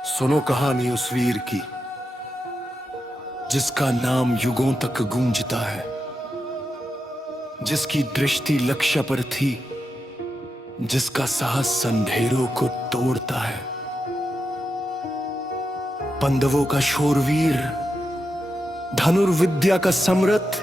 सुनो कहानी उस वीर की जिसका नाम युगों तक गूंजता है, जिसकी दृष्टि लक्ष्य पर थी, जिसका साहस अंधेरों को तोड़ता है। पांडवों का शूरवीर, धनुर्विद्या का सम्राट,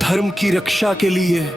धर्म की रक्षा के लिए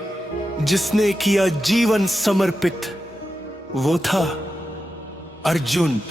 जिसने किया जीवन समर्पित, वो था अर्जुन।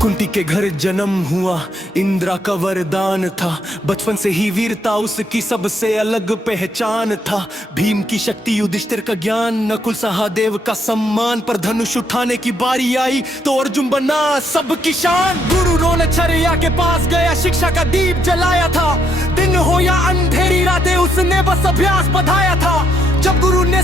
कुंती के घर जन्म हुआ, इंद्रा का वरदान था। बचपन से ही वीरता उसकी सबसे अलग पहचान था। भीम की शक्ति, युधिष्ठिर का ज्ञान, नकुल सहदेव का सम्मान। पर धनुष उठाने की बारी आई तो अर्जुन बना सबकी शान। गुरु द्रोणाचार्य के पास गया, शिक्षा का दीप जलाया था। दिन हो या अंधेरी रातें उसने बस अभ्यास बढ़ाया था। जब गुरु ने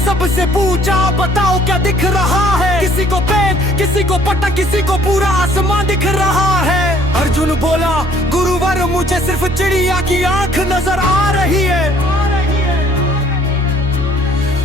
सबसे पूछा, बताओ क्या दिख रहा है? किसी को पेन, किसी को पट्टा, किसी को पूरा आसमान दिख रहा है। अर्जुन बोला, गुरुवर मुझे सिर्फ चिड़िया की आंख नजर आ रही है।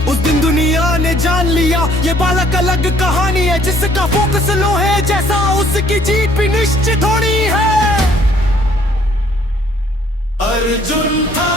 उस दिन दुनिया ने जान लिया, ये बालक अलग कहानी है। जिसका फोकस लोहे जैसा, उसकी जीत भी निश्चित होनी है। अर्जुन था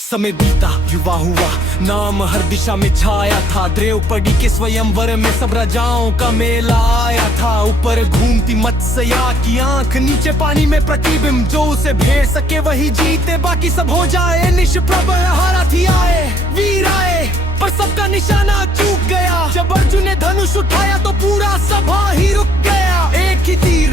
समय बीता, युवा हुआ, नाम हर दिशा में छाया था। द्रौपदी के स्वयंवर में सब राजाओं का मेला आया था। ऊपर घूमती मत्स्या की आंख, नीचे पानी में प्रतिबिंब। जो उसे भेड़ सके वही जीते, बाकी सब हो जाए निष्प्रभ। हाराथी आए, वीर आए, पर सबका निशाना चूक गया। जब अर्जुन ने धनुष उठाया तो पूरा सभा ही रुक गया। एक ही तीर,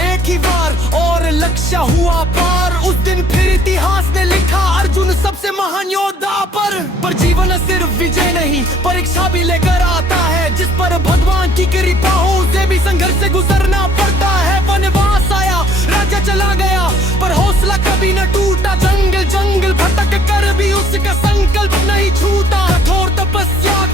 एक ही वार, और लक्ष्य हुआ पार। उस दिन फिर इतिहास ने लिखा, अर्जुन सबसे महान योद्धा पर जीवन सिर्फ विजय नहीं, परीक्षा भी लेकर आता है। जिस पर भगवान की कृपा हो, उसे भी संघर्ष से गुजरना पड़ता है। वनवास आया, राजा चला गया, पर हौसला कभी न टूटा। जंगल जंगल भटक कर भी उसका संकल्प नहीं छूटा। कठोर तपस्या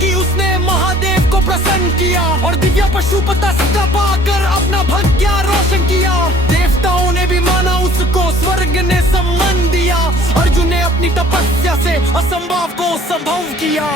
की उसने, महादेव को प्रसन्न किया, और दिव्य पशुपति सत्ता पाकर अपना भाग्य रोशन किया। देवताओं ने भी माना उसको, स्वर्ग ने सम्मान दिया। अर्जुन ने अपनी तपस्या से असंभव को संभव किया।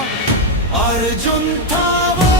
अर्जुन था वो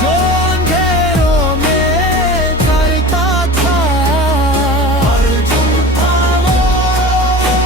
जो अंधेरों में करता था। अर्जुन था वो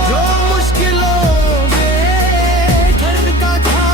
जो मुश्किलों में डरता था।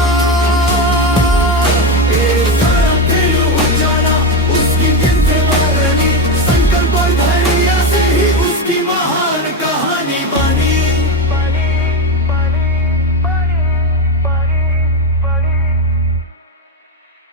एक तरफ फिर उजाला, उसकी दिल से वारनी, संकल्प और धैर्य से ही उसकी महान कहानी बनी।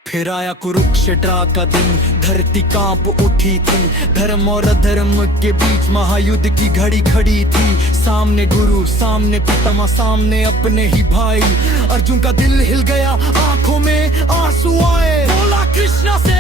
फिर आया कुरुक्षेत्र का दिन, धरती कांप उठी थी। धर्म और अधर्म के बीच महायुद्ध की घड़ी खड़ी थी। सामने गुरु, सामने पितामह, सामने अपने ही भाई। अर्जुन का दिल हिल गया, आंखों में आंसू आए। बोला कृष्णा से,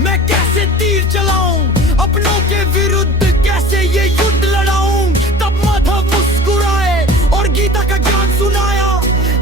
मैं कैसे तीर चलाऊं, अपनों के विरुद्ध कैसे ये युद्ध लड़ाऊं। तब माधव मुस्कुराए और गीता का ज्ञान सुनाया।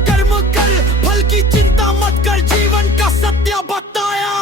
कर्म कर, फल की चिंता मत कर, जीवन का सत्य बताया।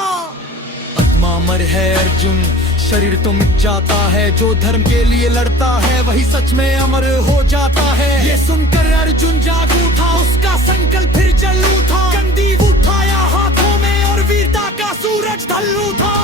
आत्मा अमर है अर्जुन, शरीर तो मिट जाता है। जो धर्म के लिए लड़ता है वही सच में अमर हो जाता है। ये सुनकर अर्जुन जाग उठा, उसका संकल्प फिर जल उठा। कंदील उठाया हाथों में और वीरता का सूरज ढल उठा।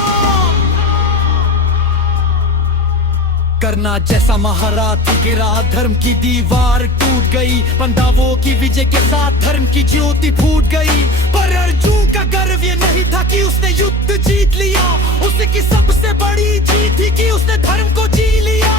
करना जैसा महारथी गिरा, धर्म की दीवार टूट गई। पांडवों की विजय के साथ धर्म की ज्योति फूट गई। पर अर्जुन का गर्व ये नहीं था कि उसने युद्ध जीत लिया। उसकी सबसे बड़ी जीत थी कि उसने धर्म को जी लिया।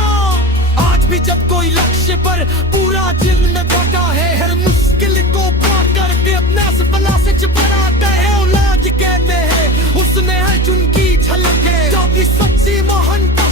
आज भी जब कोई लक्ष्य पर पूरा जीवन डटा है, हर मुश्किल को पार करके अपना सपना सच बनाता है। औलाद कहते हैं उसमें अर्जुन की झलक है। जो भी सच्ची मोहन का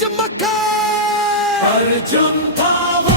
चमका। अर्जुन था वो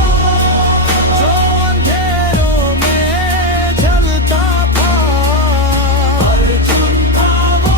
जो अंधेरों में जलता था। अर्जुन था वो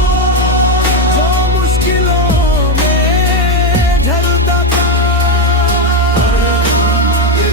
जो मुश्किलों में ढलता था।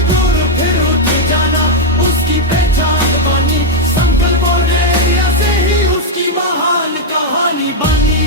दूर फिर उठ जाना उसकी पहचान मानी, संकल्प और धैर्य से ही उसकी महान कहानी बनी।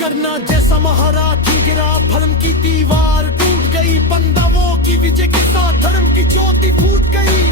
करना जैसा महाराथी गिरा, भरम की दीवार टूट गई, बंदावों की विजय के साथ धर्म की ज्योति फूट गई।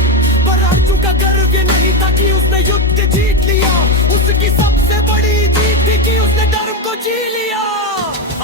पर अर्जुन का गर्व ये नहीं था कि उसने युद्ध जीत लिया, उसकी सबसे बड़ी जीत थी कि उसने धर्म को जी लिया।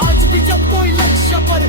आज भी जब कोई लक्ष्य पर